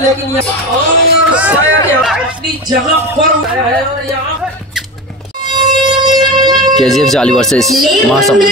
लेकिन और शायद अपनी जगह पर है और यहाँ KGF जाली वर्सेस महासमुंद।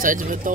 सच में तो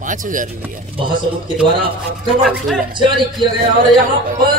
5000 लिया। महासमुंद के द्वारा आक्रमण जारी किया गया और यहाँ पर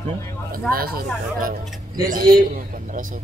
1500 रुपए KGF 1500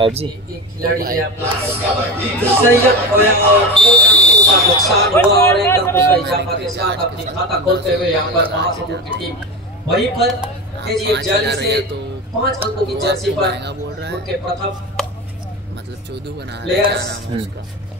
5G एक खिलाड़ी ने अपना संयम खोया और का नुकसान हुआ और एक उसका इजाफा के साथ अपनी खाता खोलते हुए यहाँ पर महासमुंद की टीम वहीं पर KGF जाली से 5 अंकों की जर्सी पर उनके प्रथम मतलब 14 बना प्लेयर्स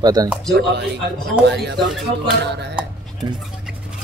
पता नहीं जो अपनी अनुभवों की दम पर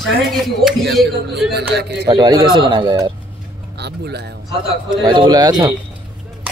चाहेंगे कि वो भी एक अंक लेकर के पटवारी कैसे बनाएगा यार? आप बुलाया हो खाता खोले। मैं तो बुलाया था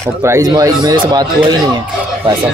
और प्राइज वाइज मेरे से बात हुआ ही नहीं है। पैसा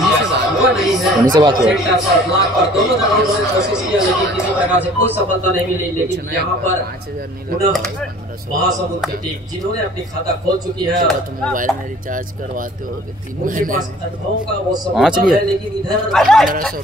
उन्हीं से बात हुआ। दोनों तरह से कोशिश किया लेकिन किसी प्रकार से कोई सफलता नहीं मिली। लेकिन यहाँ पर 5000 नहीं पुनः महासमुंद की टीम जिन्होंने अपनी खाता खोल चुकी है तो मोबाइल में रिचार्ज करवाते हो 3 उनके महीने पास अनुभवों का वो समुद्र है लेकिन इधर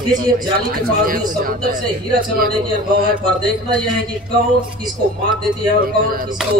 KGF जाली के पास भी समुद्र से हीरा चलाने के अनुभव है। पर देखना यह है कि कौन किसको मात देती है और कौन किसको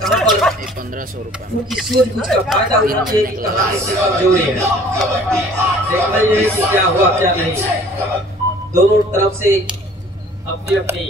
कहाँ पर 1500 रुपए उनकी सूझबूझ का फायदा उठाती है कि कहाँ किसकी कमजोरी है। देखना यह है कि क्या हुआ क्या नहीं। दोनों तरफ से अपनी अपनी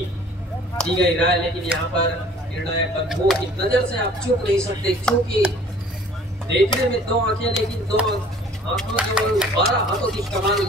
दी गई राय लेकिन यहाँ पर निर्णायक बंधुओं की नजर से आप चूक नहीं सकते क्योंकि देखने में 2 आंखें लेकिन 2 आंखों के 12 हाथों की कमाल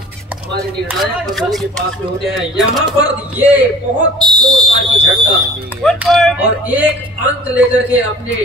हमारे निर्णायक बंधुओं के पास में होते हैं। यहाँ पर ये बहुत जोरदार की झटका और 1 अंक लेकर के अपने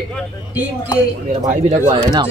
टीम के मेरा भाई भी लगवाया है ना।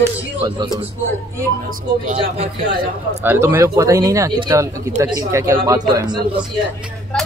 अरे तो मेरे को पता ही नहीं ना कितना क्या क्या बात कर रहे हैं।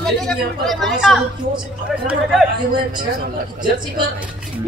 लेकिन यहाँ पर महासमुंद की ओर से आक्रमण पर आए हुए 6 नंबर की जर्सी पर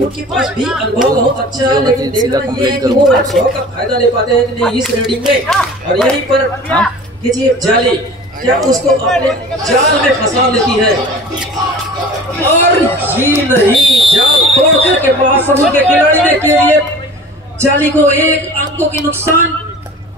उनके पास भी अनुभव बहुत अच्छा है लेकिन देखना ये है कि वो अनुभव का फायदा ले पाते हैं कि नहीं इस रेडिंग में। और यहीं पर KGF जाली क्या उसको अपने जाल में फंसा लेती है और ये नहीं जाल तोड़ करके महासमुंद के खिलाड़ी ने KGF जाली को 1 अंकों की नुकसान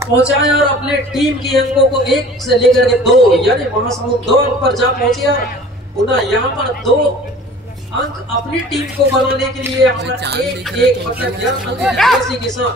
पहुंचाया और अपने टीम की अंकों को 1 से लेकर के 2 यानी महासमुंद 2 अंक पर जा पहुंचे। पुनः यहाँ पर 2 अंक अपनी टीम को बनाने के लिए यहाँ पर 1 मतलब 11 अंक की जर्सी के साथ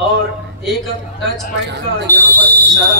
और 1 अंक टच पॉइंट का यहाँ पर इशारा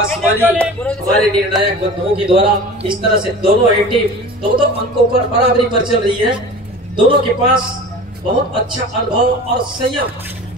आसमानी हमारे निर्णायक बंधुओं के द्वारा। इस तरह से दोनों ही टीम 2-2 अंकों पर बराबरी पर चल रही है। दोनों के पास बहुत अच्छा अनुभव और संयम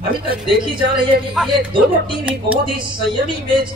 अभी तक देखी जा रही है कि ये दोनों टीम ही बहुत ही संयमी मैच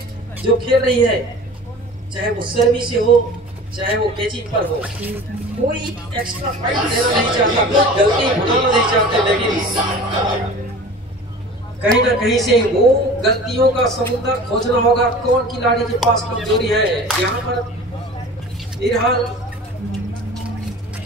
जो खेल रही है, चाहे वो सर्वी से हो चाहे वो कैचिंग पर हो। कोई एक्स्ट्रा फाइट देना नहीं चाहता, कोई गलती बनाना नहीं चाहते लेकिन कहीं ना कहीं से वो गलतियों का समुद्र खोजना होगा कौन खिलाड़ी के पास कमजोरी है। यहाँ पर फिलहाल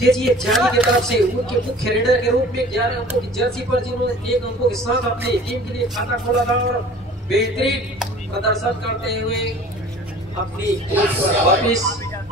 KGF जाली की तरफ से उनके मुख्य रेडर के रूप में 11 अंकों की जर्सी पर जिन्होंने 1 अंकों के साथ अपनी टीम के लिए खाता खोला था और बेहतरीन प्रदर्शन करते हुए अपनी टीम पर वापस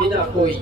बिना कोई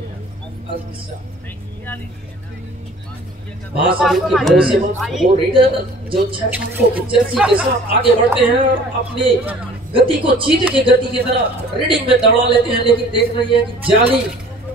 महासमुंद के भरोसे वो रेडर जो 6 अंकों की जर्सी के साथ आगे बढ़ते हैं और अपनी गति को चीते की गति की तरह रीडिंग में दौड़ा लेते हैं। लेकिन देखना यह है कि जाली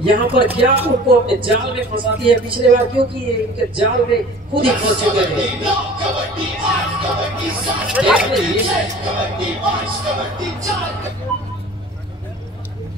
यहाँ पर क्या उनको अपने जाल में फंसाती है। पिछले बार क्योंकि इनके जाल में खुद ही फंस चुके थे।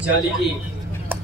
जाली की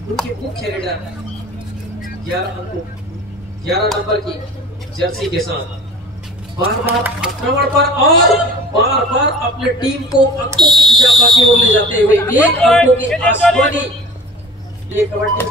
उनकी मुख्य रेडर 11 नंबर की जर्सी के साथ बार बार आक्रमण पर और बार बार अपने टीम को अंकों की इजाफा की ओर ले जाते हुए 1 अंकों की आसमानी ये कबड्डी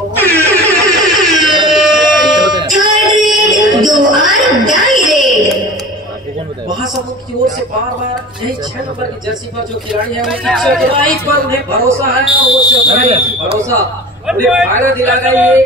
महासमुंद की ओर से बार बार यही 6 नंबर की जर्सी पर जो खिलाड़ी है उनकी चतुराई पर उन्हें भरोसा है और वो चतुराई भरोसा उन्हें फायदा दिला गया। ये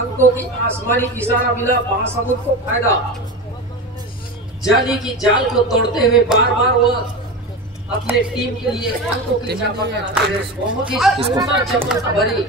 अंकों की आसमानी इशारा मिला महासमुंद को फायदा। जाली की जाल को तोड़ते हुए बार बार वो अपने टीम के लिए अंकों की इजाफा कराते हैं। बहुत ही सुंदर चपलता भरी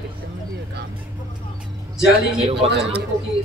जाली की 5 अंकों की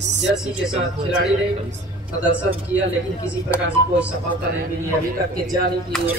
जर्सी के साथ खिलाड़ी ने प्रदर्शन किया लेकिन किसी प्रकार से कोई सफलता नहीं मिली अभी तक के जाली की ओर।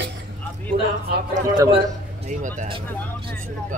पुनः आक्रमण पर नहीं बताया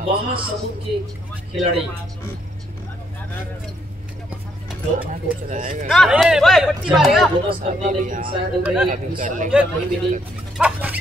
महासमुंद के खिलाड़ी कुछ रहेगा बोनस करना, लेकिन शायद नहीं मिली।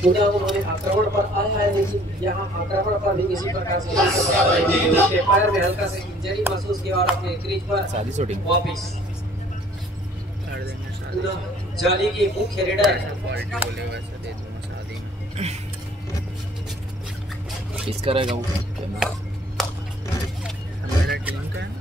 पूरा उन्होंने आक्रमण पर आया है, लेकिन यहाँ आक्रमण पर भी किसी प्रकार से पैर में हल्का से इंजरी महसूस किया और अपने क्रीज पर वापिस जाली की मुख्य रेडर क्वालिटी बोले वैसे दे दूंगा शादी में। किसका रहेगा वो? मेरा टीम का है ना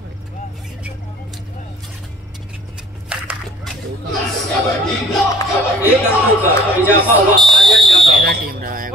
एक अंकों का इजाफा हुआ आर्यन यादव। मेरा टीम रहा है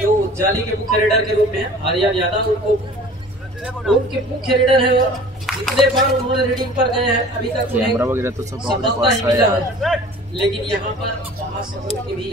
जो जाली के मुख्य रेडर के रूप में आर्यन यादव उनके मुख्य रेडर है और जितने बार उन्होंने रीडिंग पर गए हैं अभी तक कैमरा वगैरह तो सब अपने सफलता पास ही मिला है। है। लेकिन यहाँ पर महासमुंद के भी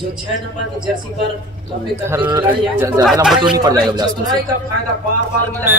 जो 6 नंबर की जर्सी पर लंबे कद के खिलाड़ी हैं, ज्यादा नंबर तो नहीं पड़ जाएगा बिलासपुर से। का फायदा बार-बार मिला है।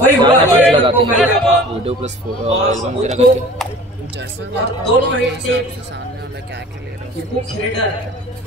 वही हुआ लगाते हैं वीडियो प्लस एल्बम वगैरह करके। और दोनों ही टीम सामने वाला क्या क्या ले रहा की मुख्य रेडर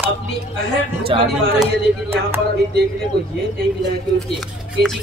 अपनी अहम भूमिका निभा रही है, लेकिन यहाँ पर अभी देखने को ये नहीं मिला है कि उनकी केजी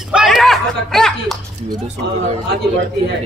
वीडियो शूट आगे बढ़ती है।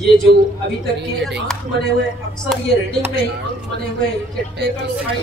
ये जो अभी तक के अंक बने हुए अक्सर ये रेडिंग में ही अंक बने हुए हैं, इनके टेकल फाइट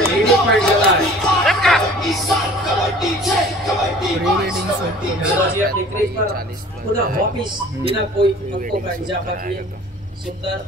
रेडिंग पॉइंट ज्यादा है। अपने क्रीज पर पुनः वापिस बिना कोई अंकों का इजाफा किए सुंदर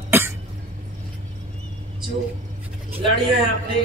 जो खिलाड़ी है अपने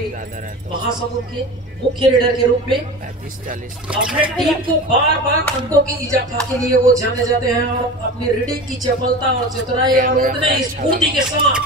महासमुंद के मुख्य रेडर के रूप में 35-40 अपने टीम को बार बार अंकों की इजाफा के लिए वो जाने जाते हैं और अपनी रीडिंग की चपलता और चतुराई और उतने स्फूर्ति के साथ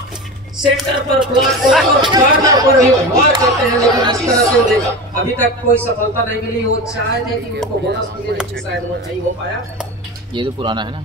सेंटर पर ब्लॉक और कॉर्नर पर भी वार करते हैं। लेकिन इस तरह से अभी तक कोई सफलता नहीं मिली। वो चाहे थे कि उनको बोनस मिले, लेकिन शायद वो नहीं हो पाया। ये तो पुराना है ना।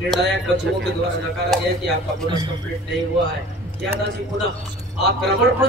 निर्णायक बच्चों के द्वारा नकारा गया कि आपका बोनस कंप्लीट नहीं हुआ है। यादव जी पुनः आक्रमण पर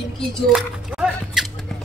इनकी जो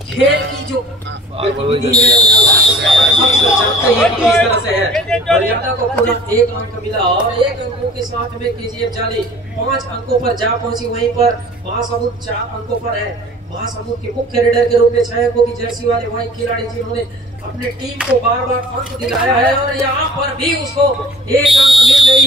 खेल की जो गतिविधि है हम सब जानते हैं कि किस तरह से है। और यादव को पुनः 1 अंक मिला और 1 अंकों के साथ में केजीएफ जाली 5 अंकों पर जा पहुंची। वहीं पर महासमुंद 4 अंकों पर है। महासमुंद के मुख्य रेडर के रूप में 6 अंकों की जर्सी वाले वही खिलाड़ी जिन्होंने अपने टीम को बार बार अंक दिलाया है और यहाँ पर भी उसको 1 अंक मिल गई।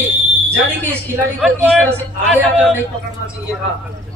जानी कि इस खिलाड़ी को इस तरह से आगे आकर नहीं पकड़ना चाहिए था,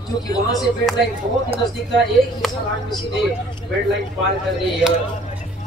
क्योंकि वहां से बेड लाइन बहुत ही नजदीक था। एक ही छलांग में सीधे बेड लाइन पार कर गई और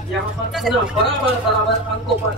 यहाँ पर पुनः बराबर अंकों पर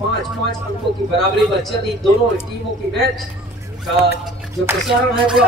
5-5 अंकों की बराबरी पर चली दोनों टीमों की मैच का जो प्रसारण है वो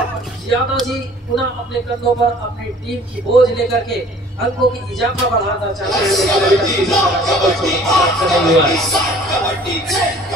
यादव जी पुनः अपने कंधों पर अपनी टीम की बोझ लेकर के अंकों की इजाफा बढ़ाना चाहते हैं, लेकिन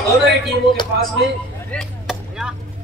दोनों ही टीमों के पास में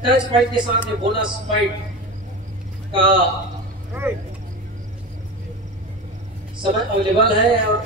टच पॉइंट के साथ में बोनस पॉइंट का समय अवेलेबल है और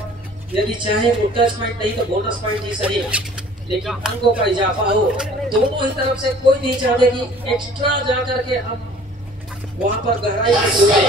यदि चाहे वो टच पॉइंट नहीं तो बोनस पॉइंट ही सही, लेकिन अंकों का इजाफा हो। दोनों ही तरफ से कोई नहीं चाहते कि एक्स्ट्रा जाकर के हम वहां पर गहराई में जुड़े,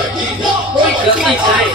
कोई गलती करें।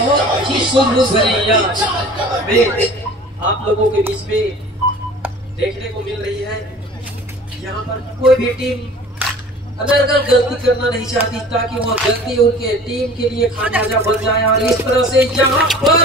बहुत ही सूझबूझ भरी मैच आप लोगों के बीच में देखने को मिल रही है। यहाँ पर कोई भी टीम अगर गलती करना नहीं चाहती ताकि वह गलती उनके टीम के लिए खामियाजा बन जाए। और इस तरह से यहाँ पर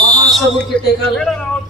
महासमुंद के टेकल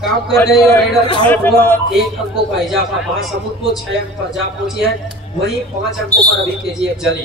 काम कर गए और रेडर आउट हुआ। 1 अंकों का इजाफा महासमुंद को 6 अंक पर जा पहुंची है, वहीं 5 अंकों पर अभी केजीएफ जाली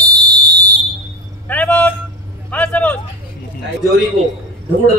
जोरी को ढूंढ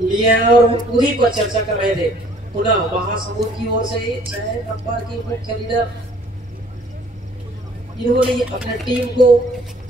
लिए हैं और उन्हीं पर चर्चा कर रहे थे। पुनः महासमुंद की ओर से 6 नंबर की मुख्य लीडर इन्होंने अपने टीम को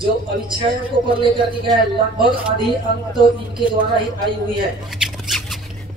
जो अभी 6 अंकों पर लेकर के गए, लगभग आधी अंक तो इनके द्वारा ही आई हुई है।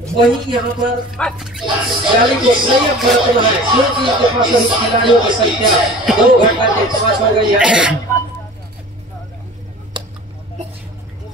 वही यहाँ पर जाली को संयम बरतना है, क्योंकि इनके पास अभी खिलाड़ियों की संख्या 2 घटकर के 5 हो गई है।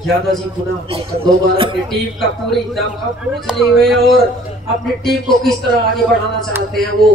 यादव जी पुनः दोबारा अपनी टीम का पूरी दमखम पूछ लिए हुए और अपनी टीम को किस तरह आगे बढ़ाना चाहते हैं। वो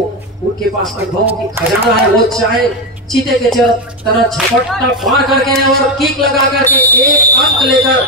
उनके पास अनुभव की खजाना है। वो चाहे चीते के तरह झपट्टा मार करके और किक लगा करके 1 अंक लेकर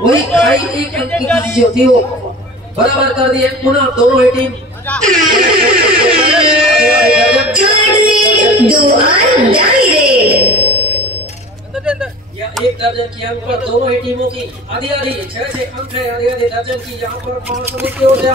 वही खाई 1 अंक की चीज जो थी वो बराबर कर दिए। पुनः दोनों ही टीम एक दर्जन की अंक पर दोनों ही टीमों की आधी आधी 6 अंक है, आधी आधी दर्जन की। यहाँ पर महासमुंद की ओर से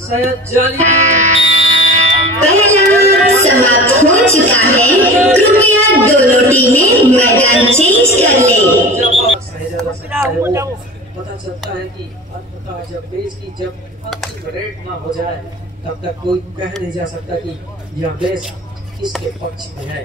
शायद जाली पहला समाप्त हो चुका है, कृपया दोनों टीमें मैदान चेंज कर ले। पता चलता है कि अंततः जब मैच की जब अंतिम रेड ना हो जाए तब तक कोई कह नहीं जा सकता कि यह मैच किसके पक्ष में है।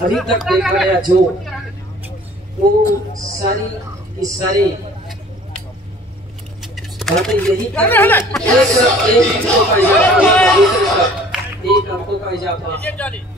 अभी तक देखा गया जो वो सारी की सारी बातें यही एक अंकों का इजाफा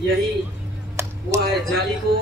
यही हुआ है। जाली को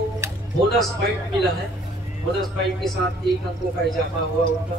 बोनस पॉइंट मिला है, बोनस पॉइंट के साथ 1 अंकों का इजाफा हुआ उनका।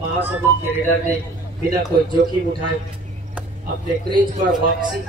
महासमुंद के रेडर ने बिना कोई जोखिम उठाए अपने क्रीज पर वापसी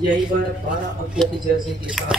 यही पर 12 अंकों की जर्सी के साथ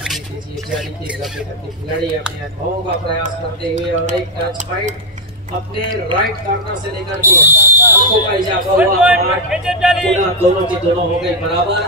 जाली के लंबे करते खिलाड़ी अपने अनुभवों का प्रयास करते हुए और एक टच पॉइंट अपने राइट कॉर्नर से लेकर के अंकों का इजाफा हुआ। 8 दोनों की दोनों हो गए बराबर।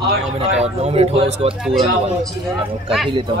9 मिनट और 9 मिनट हो उसके बाद पूरा कर ही लेता हूँ।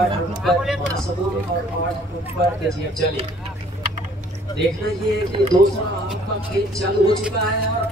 देखना ये है कि दूसरा आपका खेल चालू हो चुका है और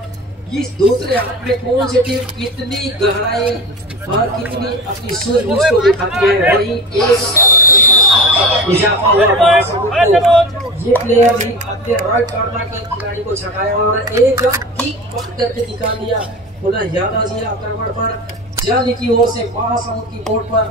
इस दूसरे हाथ में कौन सी टीम कितनी गहराई और कितनी अपनी सूझबूझ को दिखाती है। वही एक इजाफा हुआ महासमुंद को, ये प्लेयर भी अपने राइट कॉर्नर के खिलाड़ी को छकाया और एक किक करके निकाल दिया। पुनः यादव जी आक्रमण पर जाली की ओर से महासमुंद की बोर्ड पर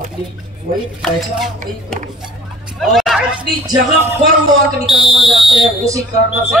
अपनी वही पहचान वही और अपनी जहां पर वो अंक निकालना चाहते हैं उसी कॉर्नर से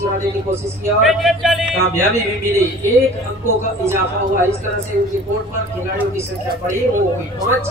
चुराने की कोशिश की और कामयाबी भी मिली। 1 अंकों का इजाफा हुआ। इस तरह से उनकी बोर्ड पर खिलाड़ियों की संख्या बढ़ी, वो हुई 5,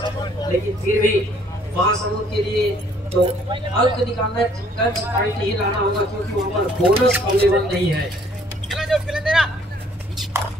लेकिन फिर भी महासमुंद के लिए तो अंक निकालना टच पॉइंट ही लाना होगा क्योंकि वहां पर बोनस अवेलेबल नहीं है।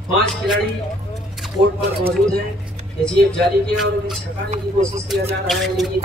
5 खिलाड़ी बोर्ड पर मौजूद है एजीएफ जाली के और उन्हें छकाने की कोशिश किया जा रहा है, लेकिन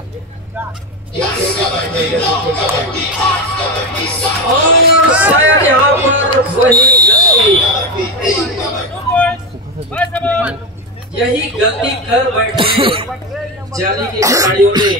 और शायद यहाँ पर वही यही गलती कर बैठे जाली के खिलाड़ियों ने।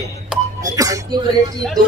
अंतिम रेड की 2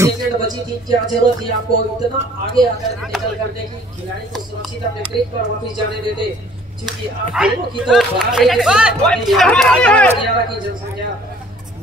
सेकंड बची थी, क्या जरूरत थी आपको इतना आगे आकर निकल कर दे कि खिलाड़ी को सुरक्षित अपने क्रीज पर वापस जाने देते, क्योंकि आप दोनों की तो 11 की जनसंख्या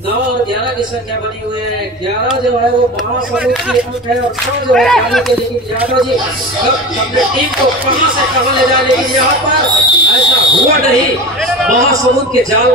9 और 11 की संख्या बनी हुई है। 11 जो है वो महासमुंद की अंक है और 9 जो है जाली के। लेकिन यादव जी अपने टीम को कहां से कहां ले जाए, लेकिन यहाँ पर ऐसा हुआ नहीं। महासमुंद के जाल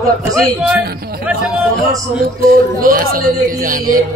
पर फंसी महासमुंद को लौट लेने की एक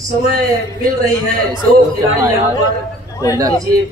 समय मिल रही है। 2 खिलाड़ी यहाँ पर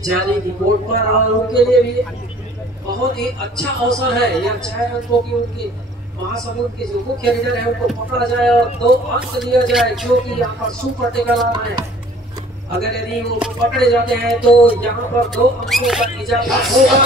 जाली की बोर्ड पर और उनके लिए भी बहुत ही अच्छा अवसर है। यह 6 अंकों की उनकी महासमुंद के जो मुख्य लीडर है उनको पकड़ा जाए और 2 अंक लिया जाए, जो कि यहाँ पर सुपर टेकल आना है। अगर यदि वो पकड़े जाते हैं तो यहाँ पर 2 अंकों का इजाफा होगा,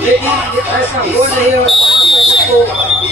लेकिन ऐसा हो नहीं और तो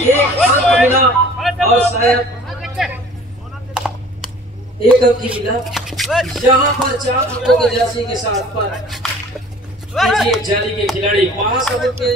1 अंक मिला और शायद 1 अंक ही मिला। यहाँ पर 4 अंकों के जर्सी के साथ पर जाली के खिलाड़ी महासमुंद के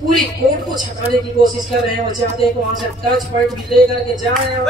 पूरी कोर्ट को छकाने की कोशिश कर रहे हैं। वो चाहते हैं कि वहां से टच पॉइंट भी लेकर के जाए और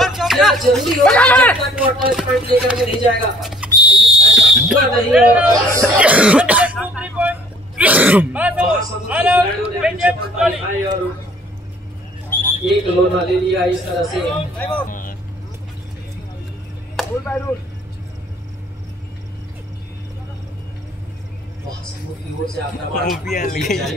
जरूरी होगा जब तक वो टच पॉइंट लेकर के नहीं जाएगा, लेकिन ऐसा हुआ नहीं और 1 लोना ले लिया। इस तरह से की ओर से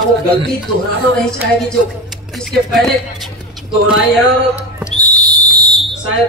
वो गलती दोहराना नहीं चाहेगी जो इसके पहले दोहराई है, शायद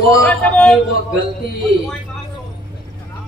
वो गलती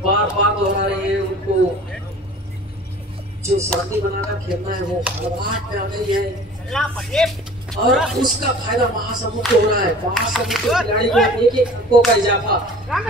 बार बार दोहरा रही है। उनको जो शांति बनाकर खेलना है वो हड़बड़ाहट पे आ गई है और उसका फायदा महासमुंद को हो रहा है। महासमुंद के खिलाड़ी को 1-1 अंकों का इजाफा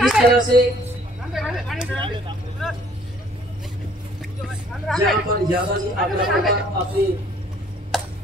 इस तरह से यहाँ पर यादव जी अपने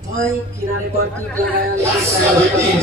बाएं किनारे पर टीक लगाया, लेकिन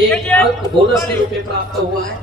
1 अंक बोनस के रूप में प्राप्त हुआ है।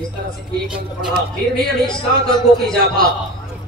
इस तरह से 1 अंक बढ़ा, फिर भी अभी 7 अंकों की इजाफा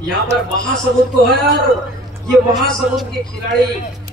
यहाँ पर महासमुद्र को है और ये महासमुद्र के खिलाड़ी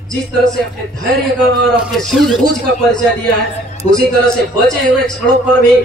जिस तरह से अपने धैर्य का और अपने सूझबूझ का परिचय दिया है, उसी तरह से बचे हुए क्षणों पर भी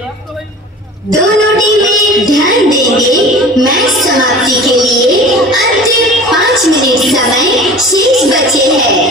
दोनों टीमें ध्यान देंगे। मैच समाप्ति के लिए अंतिम 5 मिनट समय शेष बचे हैं।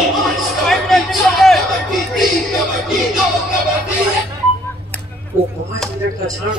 वो 5 मिनट का क्षण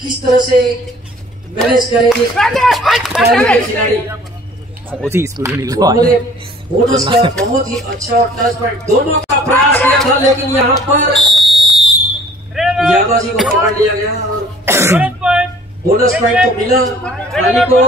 किस तरह से मैनेज करेगी खिलाड़ी। बहुत ही स्टूडेंट उन्होंने बोनस का बहुत ही अच्छा और टच पॉइंट दोनों का प्रयास किया था, लेकिन यहाँ पर यादव जी को पकड़ लिया गया और बोनस पॉइंट तो मिला रानी को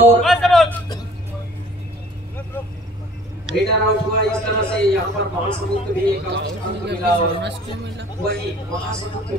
और रीडर आउट हुआ। इस तरह से यहाँ पर महासमुद्र भी एक अंक मिला और वही महासमुद्र के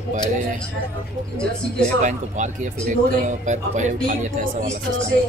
जर्सी के साथ पैन को पार किया, फिर एक पैर को पहले उठा लिया था, ऐसा वाला सिस्टम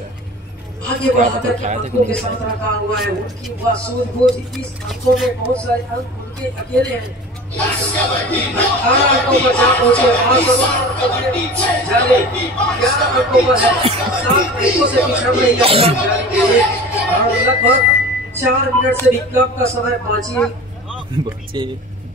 आगे बढ़ाकर के अंकों के साथ रखा हुआ है। उनकी वह सूझबूझ, इस अंकों में बहुत सारे अंक उनके अकेले हैं। 18 अंकों पर जा पहुंचे, 11 अंकों पर है, 7 अंकों से पिछड़ रही है और लगभग 4 मिनट से भी कम का समय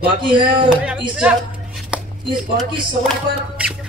बाकी है। और इस बाकी समय पर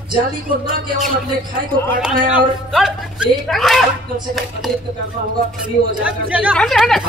जाली को न केवल अपने खाई को काटना है और एक कम से कम अतिरिक्त करना होगा, तभी वो जाकर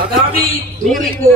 आगामी दूरी को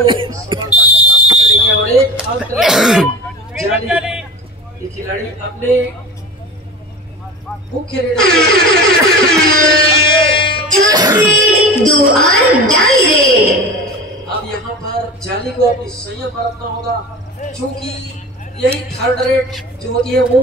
करेंगे और एक अंक जाली ये खिलाड़ी अपने मुख्य रेडर अब यहाँ पर जाली को अपनी संयम बरतना होगा, क्योंकि यही थर्ड रेट जो होती है वो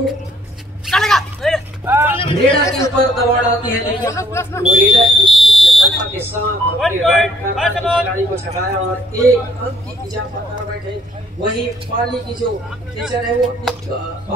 रेडर के ऊपर दबाव डालती है, लेकिन वो रेडर के साथ खिलाड़ी को छकाया और एक अंक की इजाफा कर बैठे। वही पाली की जो टीचर है वो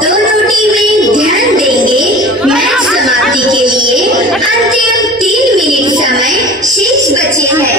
दोनों टीमें ध्यान देंगे। मैच समाप्ति के लिए अंतिम 3 मिनट समय शेष बचे हैं।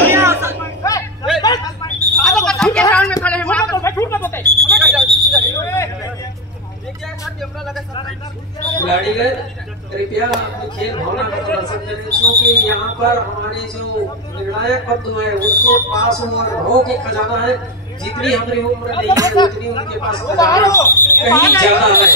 खिलाड़ीगण कृपया अपनी खेल भावना का प्रदर्शन करें, क्योंकि यहाँ पर हमारे जो निर्णायक बंधु है उनके पास उम्र के खजाना है, जितनी हमारी उम्र नहीं है उतनी उनके पास खजाना कहीं ज्यादा है।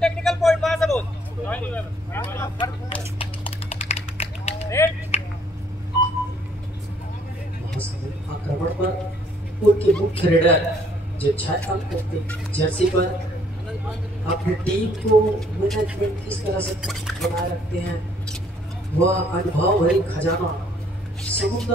टेक्निकल पॉइंट वहां से बोल आक्रमण पर उनके मुख्य रेडर जो 6 अंक के जर्सी पर अपनी टीम को मैनेजमेंट किस तरह से बनाए रखते हैं, वह अनुभव भरी खजाना समुद्र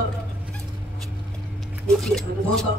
उनके अनुभव का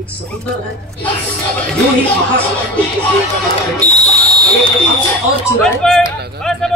एक समुद्र है। यूं ही महासमुद्र और चुराए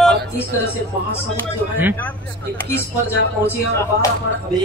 और इस तरह से महासमुद्र जो है 21 पर जा पहुंची और 12 पर अभी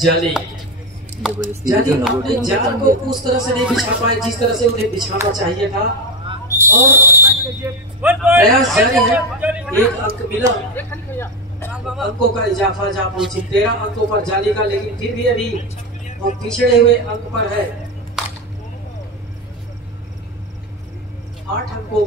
जाली अपने जाल को उस तरह से नहीं बिछा पाए जिस तरह से उन्हें बिछाना चाहिए था और प्रयास जारी है। एक अंक मिला, अंकों का इजाफा जा पहुंची 13 अंकों पर जाली का, लेकिन फिर भी अभी और पिछड़े हुए अंक पर है। 8 अंकों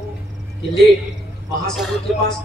की लीड महासमुद्र के पास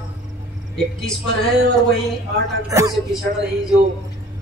21 पर है और वही 8 अंकों से पिछड़ रही जो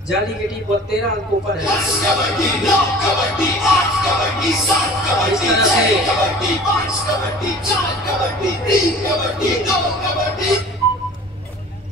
जाली की टीम 13 अंकों पर है। इस तरह से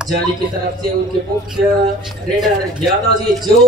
जाली की तरफ से उनके मुख्य रेडर यादव जी जो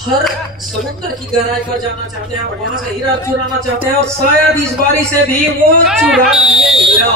हर समुद्र की गहराई पर जाना चाहते हैं और वहां से हीरा चुराना चाहते हैं और शायद इस बारी से भी वो चुरा लिए हीरा।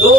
दो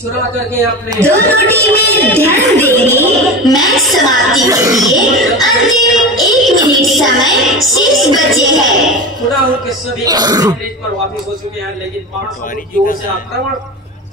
चुरा करके अपने दोनों टीमें ध्यान देंगी। मैच समाप्ति के लिए अंतिम 1 मिनट समय शेष बचे हैं। खुदा होकर सभी स्टेज पर वापिस हो चुके हैं, लेकिन महासमुंद की ओर से आक्रमण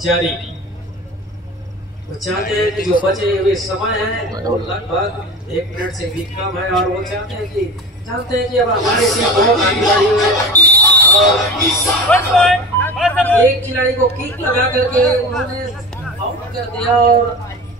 जारी। वो चाहते हैं कि जो बचे हुए समय है वो लगभग 1 मिनट से भी कम है, और वो चाहते हैं कि अब हमारे टीम बहुत आगे बढ़ी हुई है। और एक खिलाड़ी को किक लगा करके उन्होंने आउट कर दिया और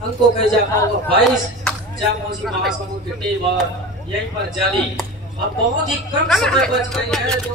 अंकों का इजाफा हुआ 22 जा पहुंची महासमुंद की टीम। और यहीं पर जाली अब बहुत ही कम समय बच गई है, जो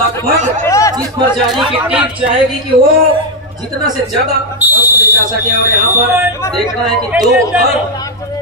लगभग जिस पर जाली की टीम चाहेगी कि वो जितना से ज्यादा अंक ले जा सके। और यहाँ पर देखना है कि 2 अंक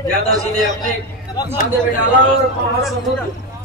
ज्यादा जी ने अपने खाते में डाला और महासमुंद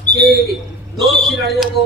के 2 खिलाड़ियों को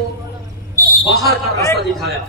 बाहर का रास्ता दिखाया।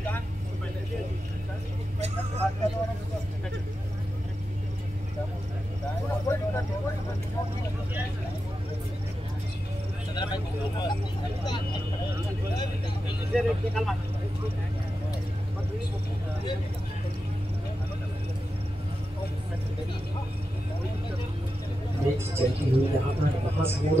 चलती हुई यहाँ पर महासमुंद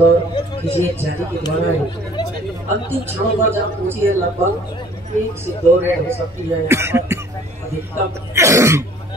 किसी जाली के द्वारा अंतिम क्षणों पर जहाँ पहुंची है, लगभग 1 से 2 रेड हो सकती है यहाँ पर अधिकतम।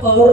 और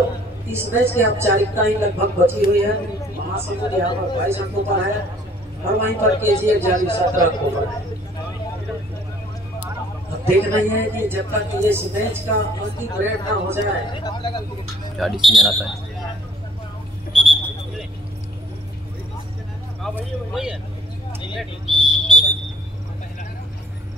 इस मैच की औपचारिकता ही लगभग बची हुई है। महासमुंद यहाँ पर 22 अंकों पर है और वहीं पर केजीएफ जाली 17 अंकों पर है। अब देखना ही है कि जब तक इस मैच का अंतिम रेड ना हो जाए क्या डिसीजन आता है।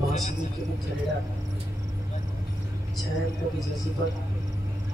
महासमुंद के मुख्य रेडर 6 अंकों की जर्सी पर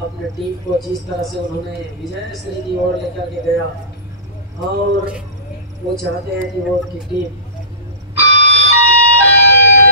अपने टीम को जिस तरह से उन्होंने विजय श्री की ओर लेकर के गया, और वो चाहते हैं कि वो उनकी टीम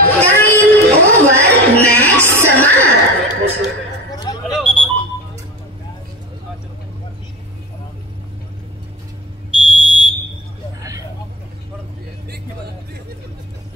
टाइम ओवर, मैच समाप्त।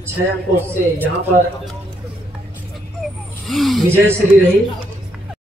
6 अंकों से यहाँ पर विजय श्री रही।